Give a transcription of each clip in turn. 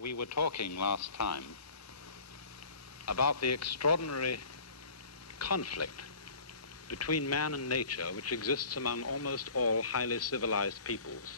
We were talking last time about the extraordinary conflict between man and nature which exists among almost all highly civilized peoples,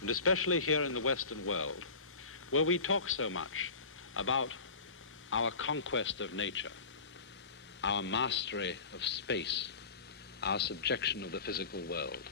and especially here in the Western world, where we talk so much about our conquest of nature, our mastery of space, our subjection of the physical world.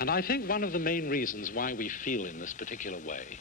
And I think one of the main reasons why we feel in this particular way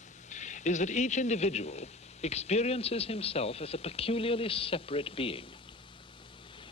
is that each individual experiences himself as a peculiarly separate being.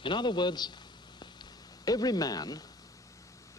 In other words, every man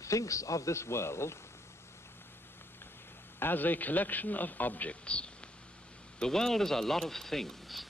thinks of this world as a collection of objects. The world is a lot of things,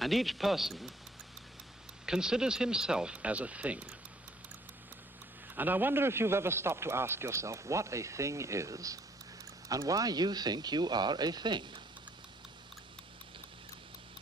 and each person considers himself as a thing. And I wonder if you've ever stopped to ask yourself what a thing is and why you think you are a thing.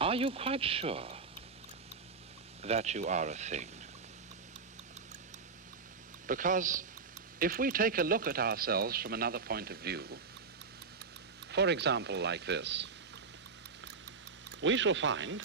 Are you quite sure that you are a thing? Because if we take a look at ourselves from another point of view, for example like this, we shall find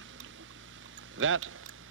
that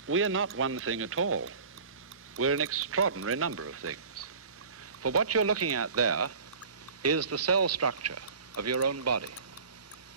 we are not one thing at all. We're an extraordinary number of things. For what you're looking at there is the cell structure of your own body,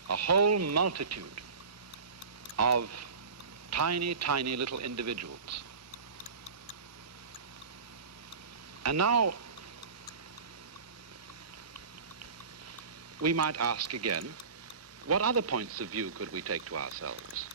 a whole multitude of tiny, tiny little individuals. And now we might ask again, what other points of view could we take to ourselves?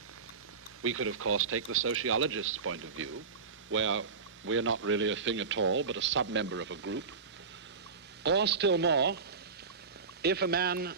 We could, of course, take the sociologist's point of view, where we're not really a thing at all, but a sub-member of a group. Or still more, if a man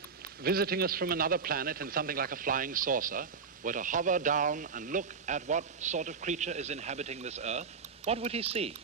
visiting us from another planet in something like a flying saucer were to hover down and look at what sort of creature is inhabiting this Earth, what would he see?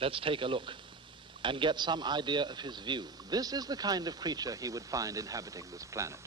Let's take a look and get some idea of his view. This is the kind of creature he would find inhabiting this planet.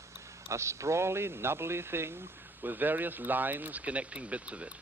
A sprawly, nubbly thing with various lines connecting bits of it.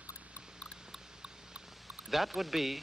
That would be,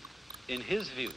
in his view,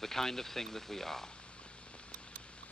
the kind of thing that we are.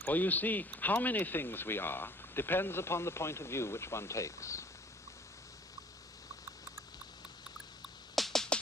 For you see, how many things we are depends upon the point of view which one takes.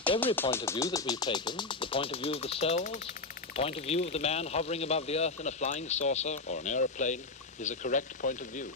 Every point of view that we've taken, the point of view of the cells, the point of view of the man hovering above the Earth in a flying saucer or an aeroplane, is a correct point of view.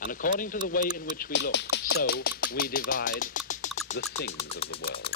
And according to the way in which we look, so we divide the things of the world.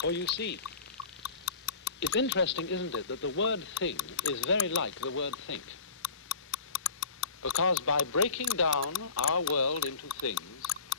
For you see, it's interesting, isn't it, that the word thing is very like the word think. Because by breaking down our world into things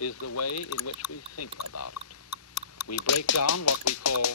is the way in which we think about it. We break down what we call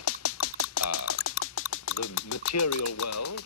the material world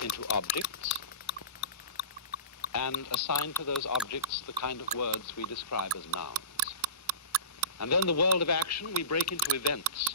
into objects and assign to those objects the kind of words we describe as nouns. And then the world of action we break into events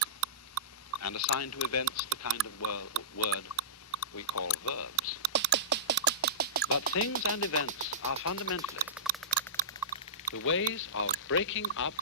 and assign to events the kind of word we call verbs. But things and events are fundamentally the ways of breaking up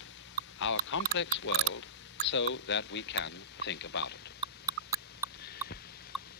our complex world so that we can think about it.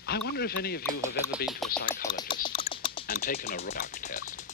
I wonder if any of you have ever been to a psychologist and taken a Rorschach test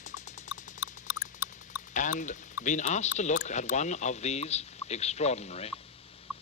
and been asked to look at one of these extraordinary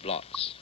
blots.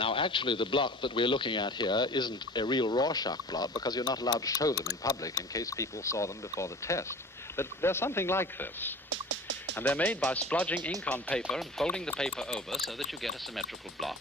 Now, actually, the blot that we're looking at here isn't a real Rorschach blot because you're not allowed to show them in public in case people saw them before the test. But they're something like this. And they're made by splodging ink on paper and folding the paper over so that you get a symmetrical block.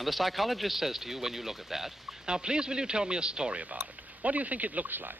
And the psychologist says to you when you look at that, now please will you tell me a story about it? What do you think it looks like?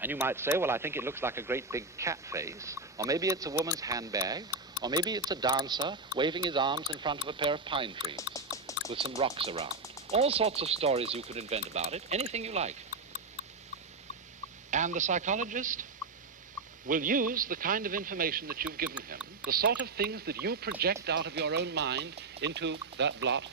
And you might say, well, I think it looks like a great big cat face, or maybe it's a woman's handbag, or maybe it's a dancer waving his arms in front of a pair of pine trees with some rocks around. All sorts of stories you could invent about it, anything you like. And the psychologist will use the kind of information that you've given him, the sort of things that you project out of your own mind into that blot,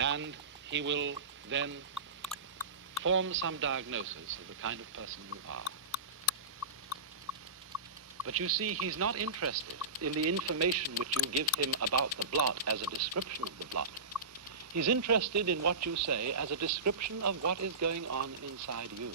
and he will then form some diagnosis of the kind of person you are. But you see, he's not interested in the information which you give him about the blot as a description of the blot. He's interested in what you say as a description of what is going on inside you.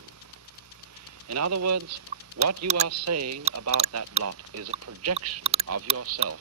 In other words, what you are saying about that blot is a projection of yourself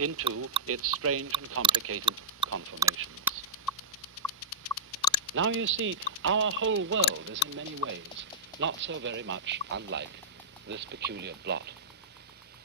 into its strange and complicated conformations. Now you see, our whole world is in many ways not so very much unlike this peculiar blot.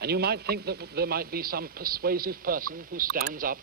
And you might think that there might be some persuasive person who stands up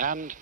and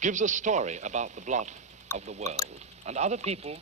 gives a story about the blot of the world, and other people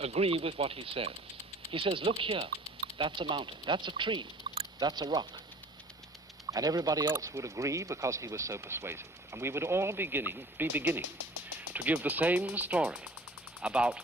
agree with what he says. He says, look here, that's a mountain, that's a tree, that's a rock. And everybody else would agree because he was so persuasive. And we would all be beginning to give the same story about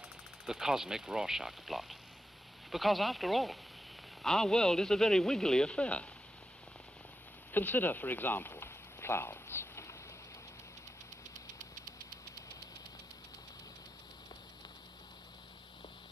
the cosmic Rorschach blot. Because after all, our world is a very wiggly affair. Consider, for example, clouds.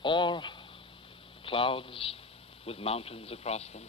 Or clouds with mountains across them.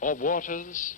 Or waters.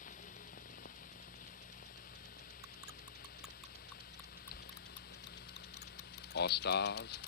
Or stars.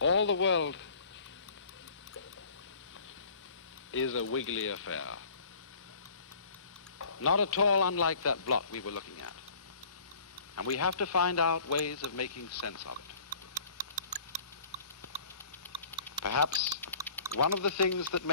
All the world is a wiggly affair. Not at all unlike that blot we were looking at. And we have to find out ways of making sense of it. Perhaps one of the things that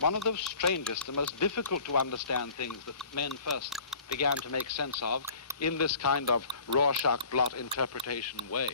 one of the strangest and most difficult to understand things that men first began to make sense of in this kind of Rorschach blot interpretation way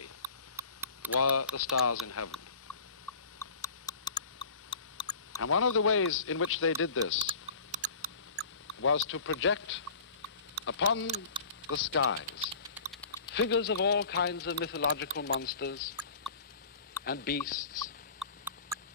were the stars in heaven. And one of the ways in which they did this was to project upon the skies figures of all kinds of mythological monsters and beasts,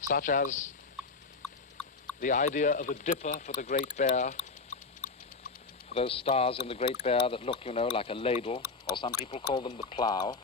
such as the idea of a dipper for the Great Bear, for those stars in the Great Bear that look, you know, like a ladle, or some people call them the plow.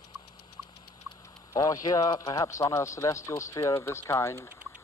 Or here, perhaps on a celestial sphere of this kind,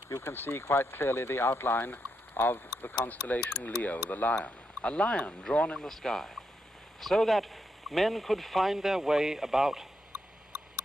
you can see quite clearly the outline of the constellation Leo, the lion. A lion drawn in the sky, so that men could find their way about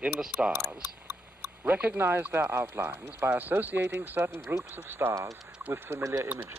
in the stars, recognize their outlines by associating certain groups of stars with familiar images.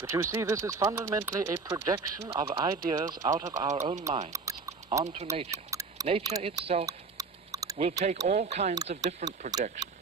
But you see, this is fundamentally a projection of ideas out of our own minds onto nature. Nature itself will take all kinds of different projections,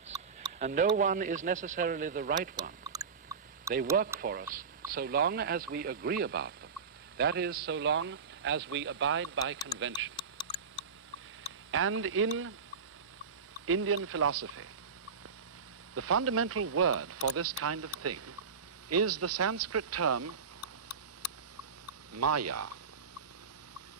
and no one is necessarily the right one. They work for us so long as we agree about them. That is, so long as we abide by convention. And in Indian philosophy, the fundamental word for this kind of thing is the Sanskrit term Maya.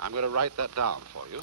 I'm going to write that down for you.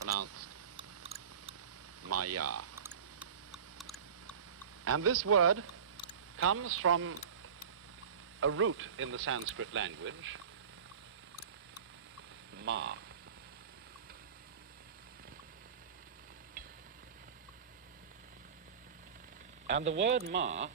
Pronounced Maya. And this word comes from a root in the Sanskrit language, Ma. And the word Ma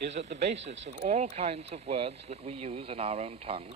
is at the basis of all kinds of words that we use in our own tongue.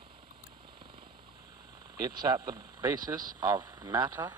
It's at the basis of matter,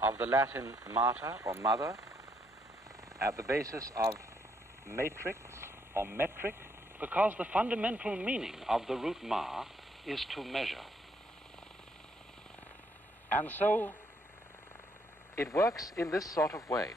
of the Latin mater or mother, at the basis of matrix or metric, because the fundamental meaning of the root ma is to measure. And so it works in this sort of way.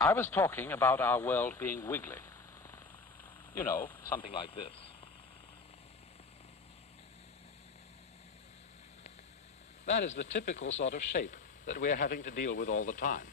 I was talking about our world being wiggly. You know, something like this. That is the typical sort of shape that we're having to deal with all the time.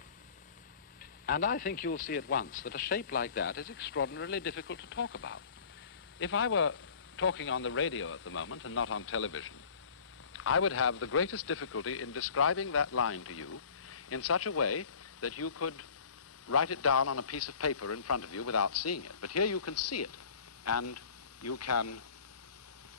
And I think you'll see at once that a shape like that is extraordinarily difficult to talk about. If I were talking on the radio at the moment and not on television, I would have the greatest difficulty in describing that line to you in such a way that you could write it down on a piece of paper in front of you without seeing it. But here you can see it, and you can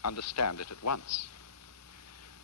understand it at once.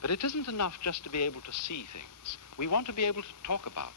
But it isn't enough just to be able to see things. We want to be able to talk about them.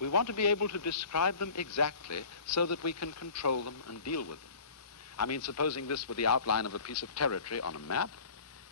We want to be able to describe them exactly so that we can control them and deal with them. I mean, supposing this were the outline of a piece of territory on a map,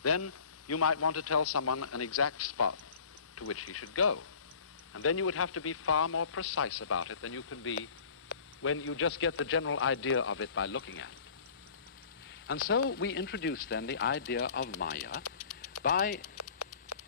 then you might want to tell someone an exact spot to which he should go. And then you would have to be far more precise about it than you can be when you just get the general idea of it by looking at it. And so we introduce then the idea of Maya by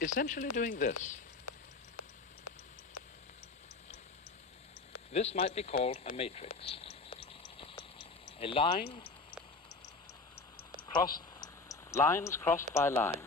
essentially doing this. This might be called a matrix. A line crossed, lines crossed by lines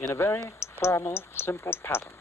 in a very formal, simple pattern.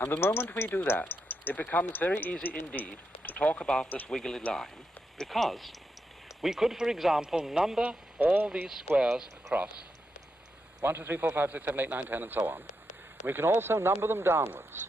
And the moment we do that, it becomes very easy indeed to talk about this wiggly line, because we could, for example, number all these squares across 1, 2, 3, 4, 5, 6, 7, 8, 9, 10, and so on. We can also number them downwards.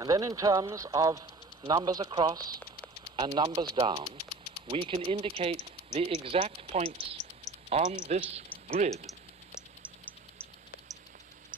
And then in terms of numbers across and numbers down, we can indicate the exact points on this grid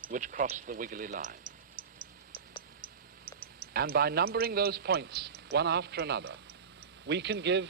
which cross the wiggly line. And by numbering those points one after another, we can give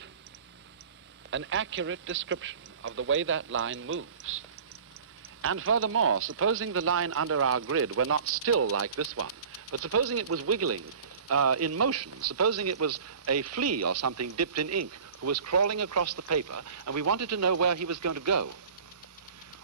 an accurate description of the way that line moves. And furthermore, supposing the line under our grid were not still like this one, but supposing it was wiggling in motion, supposing it was a flea or something dipped in ink who was crawling across the paper, and we wanted to know where he was going to go,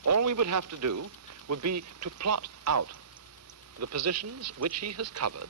all we would have to do would be to plot out the positions which he has covered,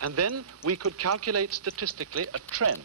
and then we could calculate statistically a trend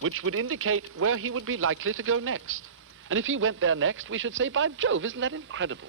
which would indicate where he would be likely to go next. And if he went there next, we should say, by Jove, isn't that incredible?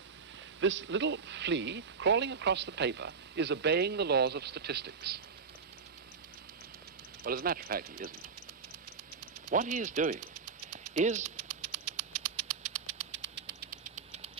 This little flea crawling across the paper is obeying the laws of statistics. Well, as a matter of fact, he isn't. What he is doing is,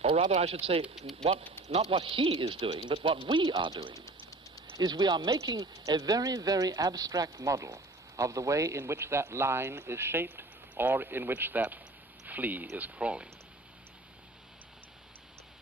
or rather I should say, not what he is doing, but what we are doing, is we are making a very, very abstract model of the way in which that line is shaped or in which that flea is crawling.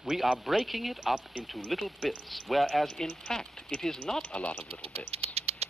We are breaking it up into little bits, whereas in fact it is not a lot of little bits.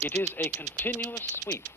It is a continuous sweep.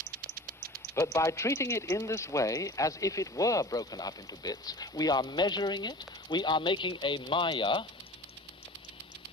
But by treating it in this way, as if it were broken up into bits, we are measuring it, we are making a Maya,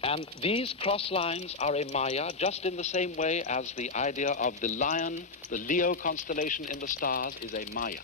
and these cross lines are a Maya just in the same way as the idea of the lion, the Leo constellation in the stars is a Maya,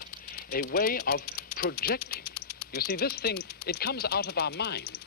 a way of projecting. You see, this thing, it comes out of our minds,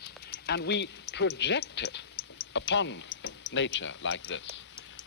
and we project it upon nature like this,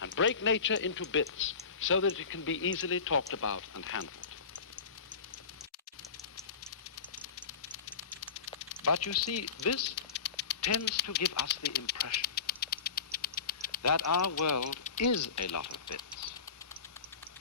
and break nature into bits so that it can be easily talked about and handled. But you see, this tends to give us the impression that our world is a lot of bits,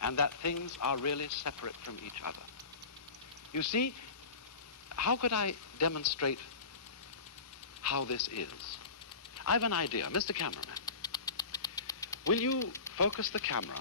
and that things are really separate from each other. You see, how could I demonstrate how this is? I've an idea. Mr. Cameraman, will you focus the camera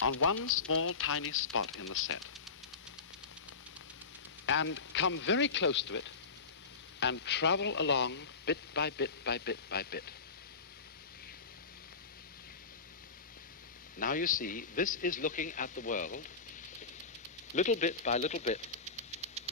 on one small, tiny spot in the set and come very close to it and travel along bit by bit by bit by bit. Now you see, this is looking at the world little bit by little bit,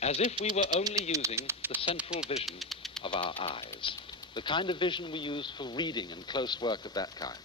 as if we were only using the central vision of our eyes, the kind of vision we use for reading and close work of that kind.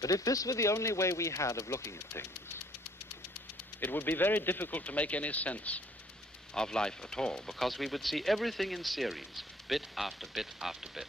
But if this were the only way we had of looking at things, it would be very difficult to make any sense of life at all, because we would see everything in series, bit after bit after bit.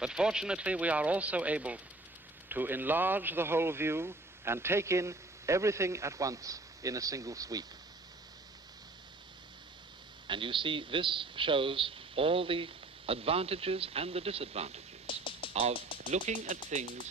But fortunately, we are also able to enlarge the whole view and take in everything at once in a single sweep. And you see, this shows all the advantages and the disadvantages of looking at things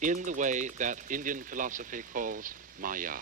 in the way that Indian philosophy calls Maya.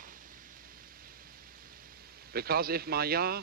Because if Maya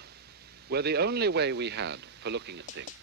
were the only way we had for looking at things,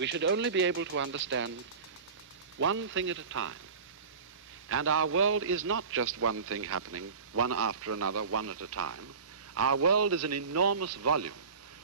we should only be able to understand one thing at a time. And our world is not just one thing happening, one after another, one at a time. Our world is an enormous volume,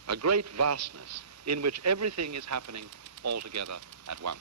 a great vastness, in which everything is happening all together at once.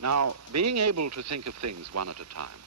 Now, being able to think of things one at a time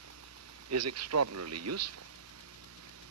is extraordinarily useful,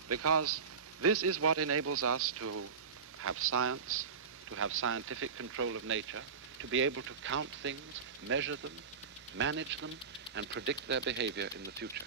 because this is what enables us to have science, to have scientific control of nature, to be able to count things, measure them, manage them, and predict their behavior in the future.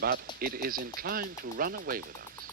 But it is inclined to run away with us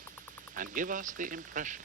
and give us the impression,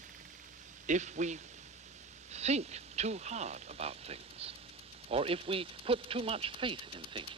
if we think too hard about things, or if we put too much faith in thinking,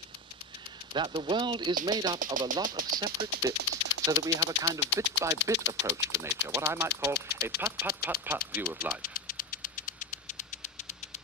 that the world is made up of a lot of separate bits, so that we have a kind of bit-by-bit approach to nature, what I might call a put-put-put-put view of life.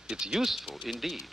It's useful, indeed,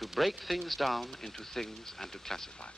to break things down into things and to classify.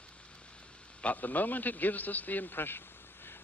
But the moment it gives us the impression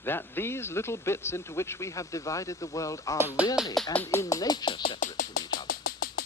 that these little bits into which we have divided the world are really and in nature separate from each other,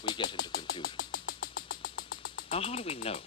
we get into confusion. Now, how do we know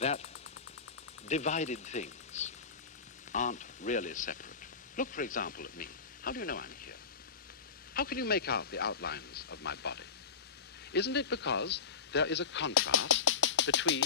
that divided things aren't really separate? Look, for example, at me. How do you know I'm here? How can you make out the outlines of my body? Isn't it because there is a contrast between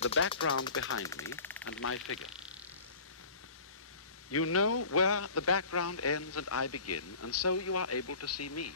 the background behind me and my figure? You know where the background ends and I begin, and so you are able to see me.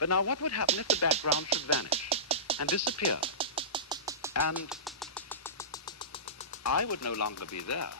But now, what would happen if the background should vanish and disappear, and I would no longer be there,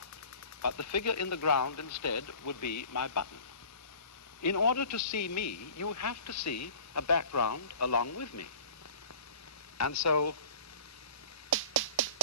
but the figure in the ground instead would be my button? In order to see me, you have to see a background along with me. And so,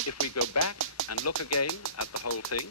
if we go back and look again at the whole thing,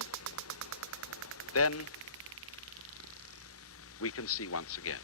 then we can see once again.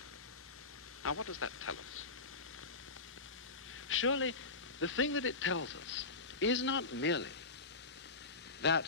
Now, what does that tell us? Surely, the thing that it tells us is not merely that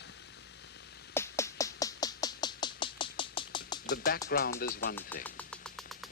the background is one thing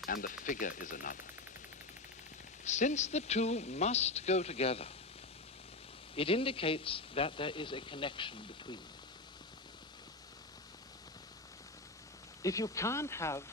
and the figure is another. Since the two must go together, it indicates that there is a connection between them. If you can't have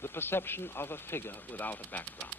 the perception of a figure without a background,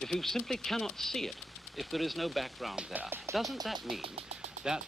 if you simply cannot see it if there is no background there, doesn't that mean that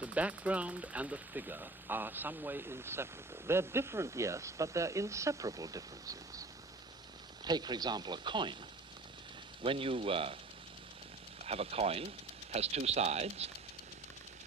the background and the figure are some way inseparable? They're different, yes, but they're inseparable differences. Take, for example, a coin. When you have a coin, it has two sides,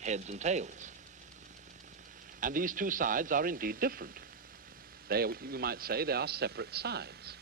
heads and tails. And these two sides are indeed different. You might say they are separate sides.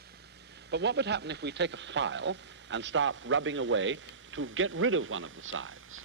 But what would happen if we take a file and start rubbing away to get rid of one of the sides?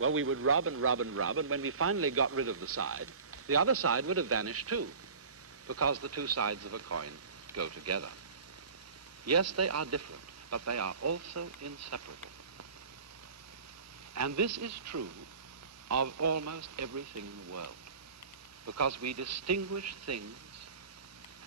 Well, we would rub and rub and rub, and when we finally got rid of the side, the other side would have vanished too, because the two sides of a coin go together. Yes, they are different, but they are also inseparable. And this is true of almost everything in the world, because we distinguish things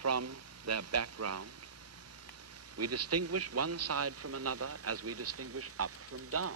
from their background. We distinguish one side from another as we distinguish up from down.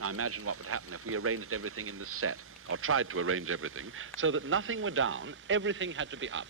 Now imagine what would happen if we arranged everything in this set, or tried to arrange everything, so that nothing were down, everything had to be up.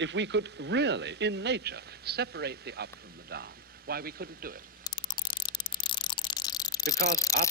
If we could really, in nature, separate the up from the down, why, we couldn't do it. Because up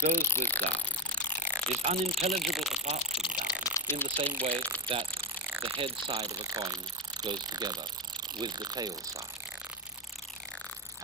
goes with down is unintelligible apart from down, in the same way that the head side of a coin goes together with the tail side.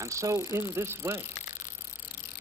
And so in this way,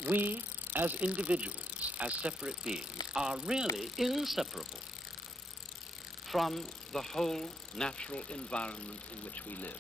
we as individuals, as separate beings, are really inseparable from the whole natural environment in which we live.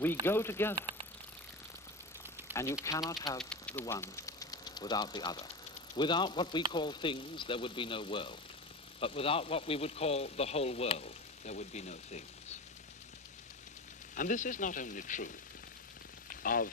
We go together, and you cannot have the one without the other. Without what we call things, there would be no world. But without what we would call the whole world, there would be no things. And this is not only true of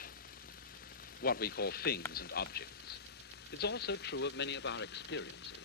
what we call things and objects. It's also true of many of our experiences.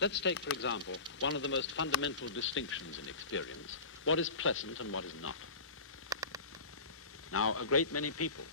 Let's take, for example, one of the most fundamental distinctions in experience, what is pleasant and what is not. Now, a great many people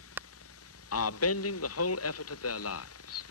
are bending the whole effort of their lives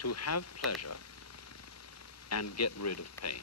to have pleasure and get rid of pain.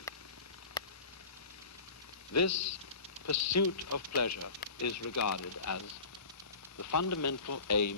This pursuit of pleasure is regarded as the fundamental aim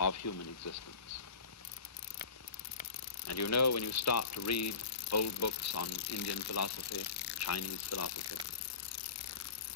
of human existence. And you know, when you start to read old books on Indian philosophy, Chinese philosophy,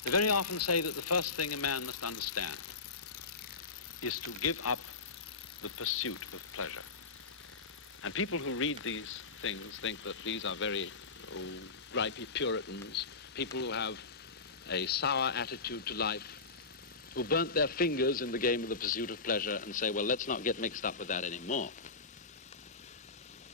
they very often say that the first thing a man must understand is to give up the pursuit of pleasure. And people who read these things think that these are very gripey Puritans, people who have a sour attitude to life, who burnt their fingers in the game of the pursuit of pleasure and say, well, let's not get mixed up with that anymore.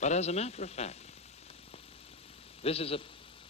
But as a matter of fact, this is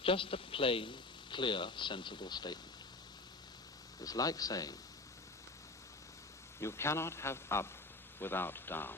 just a plain, clear, sensible statement. It's like saying, you cannot have up without down.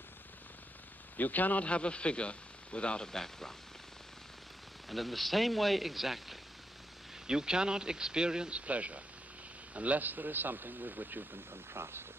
You cannot have a figure without a background. And in the same way exactly, you cannot experience pleasure unless there is something with which you can contrast it.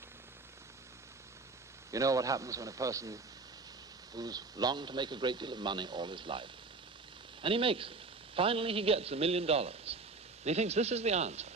You know what happens when a person who's longed to make a great deal of money all his life, and he makes it. Finally he gets $1 million. And he thinks this is the answer.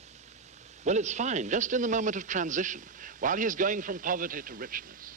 Well, it's fine, just in the moment of transition, while he's going from poverty to richness.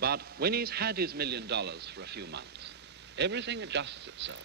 But when he's had his $1 million for a few months, everything adjusts itself.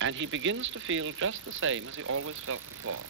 And he begins to feel just the same as he always felt before.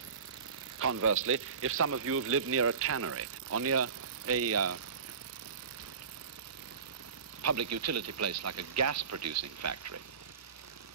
Conversely, if some of you have lived near a tannery or near a public utility place like a gas-producing factory,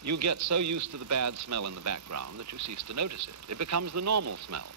you get so used to the bad smell in the background that you cease to notice it. It becomes the normal smell.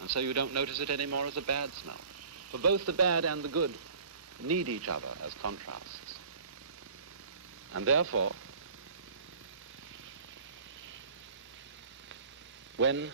And so you don't notice it anymore as a bad smell. For both the bad and the good need each other as contrasts. And therefore, when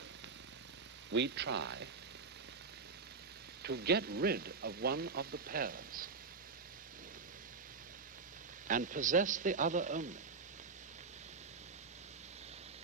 we try to get rid of one of the pairs and possess the other only,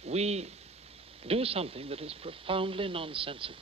we do something that is profoundly nonsensical.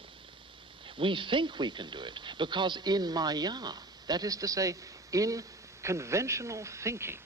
We think we can do it because in Maya, that is to say, in conventional thinking,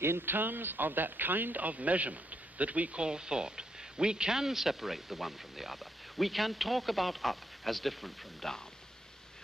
in terms of that kind of measurement that we call thought, we can separate the one from the other. We can talk about up as different from down.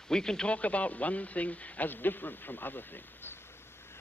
We can talk about one thing as different from other things.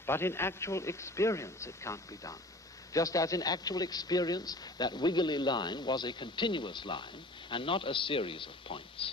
But in actual experience, it can't be done. Just as in actual experience, that wiggly line was a continuous line and not a series of points.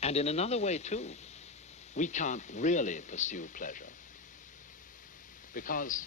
And in another way, too, we can't really pursue pleasure because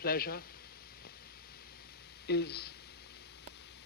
pleasure is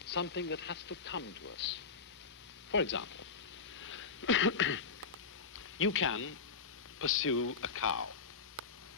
something that has to come to us. For example, you can pursue a cow,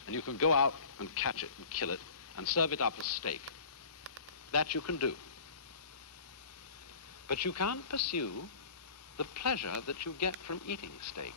and you can go out and catch it and kill it and serve it up as steak. That you can do. But you can't pursue the pleasure that you get from eating steak.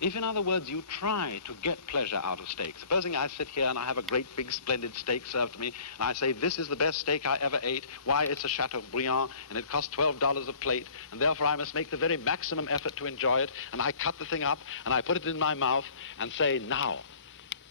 If, in other words, you try to get pleasure out of steak, supposing I sit here and I have a great big splendid steak served to me, and I say, this is the best steak I ever ate, why, it's a Chateaubriand, and it costs $12 a plate, and therefore I must make the very maximum effort to enjoy it, and I cut the thing up, and I put it in my mouth, and say, now,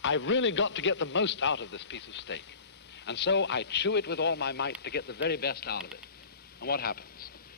I've really got to get the most out of this piece of steak. And so I chew it with all my might to get the very best out of it. And what happens?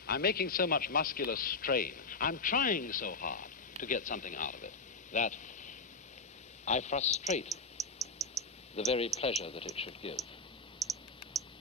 I'm making so much muscular strain, I'm trying so hard to get something out of it, that I frustrate the very pleasure that it should give.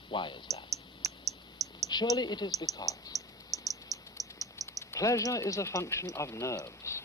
Why is that? Surely it is because pleasure is a function of nerves,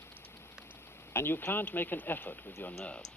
and you can't make an effort with your nerves.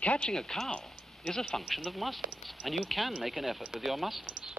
Catching a cow is a function of muscles, and you can make an effort with your muscles.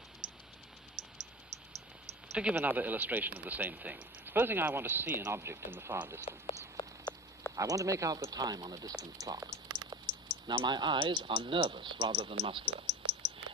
To give another illustration of the same thing, supposing I want to see an object in the far distance. I want to make out the time on a distant clock. Now my eyes are nervous rather than muscular.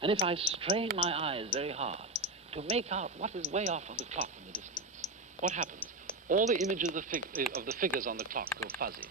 And if I strain my eyes very hard to make out what is way off on the clock in the distance, what happens? All the images of the figures on the clock go fuzzy.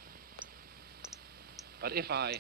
But if I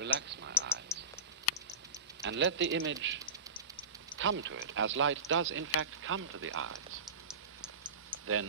relax my eyes and let the image come to it, as light does in fact come to the eyes, then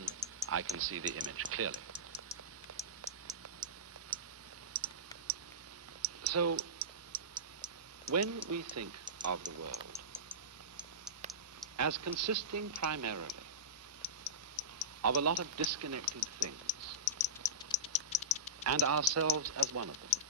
I can see the image clearly. So, when we think of the world, as consisting primarily of a lot of disconnected things, and ourselves as one of them,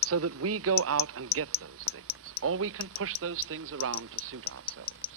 so that we go out and get those things, or we can push those things around to suit ourselves.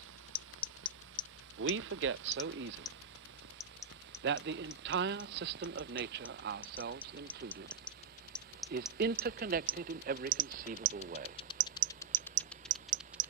We forget so easily that the entire system of nature, ourselves included, is interconnected in every conceivable way.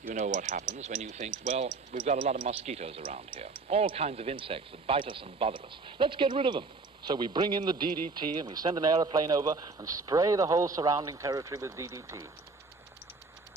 You know what happens when you think, well, we've got a lot of mosquitoes around here, all kinds of insects that bite us and bother us. Let's get rid of them. So we bring in the DDT and we send an aeroplane over and spray the whole surrounding territory with DDT.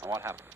And what happens?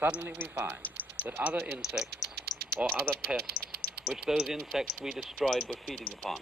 Suddenly we find that other insects or other pests which those insects we destroyed were feeding upon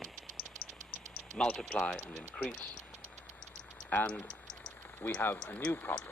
multiply and increase, and we have a new problem.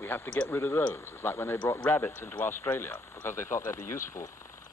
We have to get rid of those. It's like when they brought rabbits into Australia because they thought they'd be useful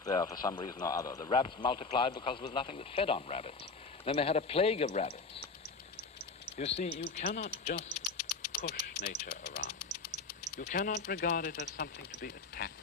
there for some reason or other. The rabbits multiplied because there was nothing that fed on rabbits. Then they had a plague of rabbits. You see, you cannot just push nature around. You cannot regard it as something to be attacked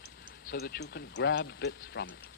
so that you can grab bits from it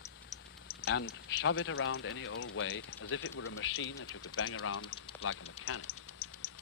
and shove it around any old way as if it were a machine that you could bang around like a mechanic.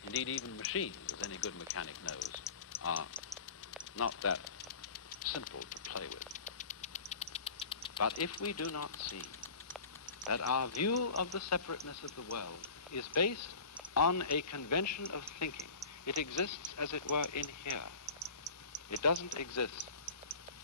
Indeed, even machines, as any good mechanic knows, are not that simple to play with. But if we do not see that our view of the separateness of the world is based on a convention of thinking, it exists, as it were, in here. It doesn't exist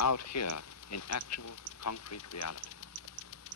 out here in actual concrete reality.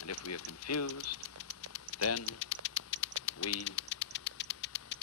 And if we are confused, then we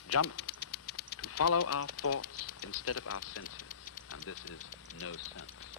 jump to follow our thoughts instead of our senses, and this is no sense.